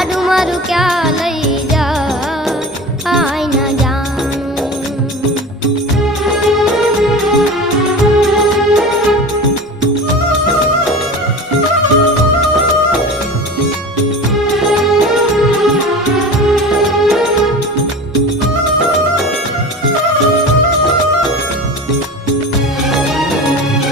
લાડુ મારું ક્યાં લઈ જાય આય ના જાણું.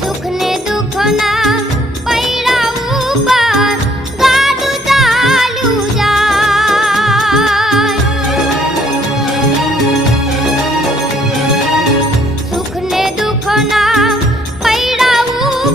સુખ ને દુઃખ ના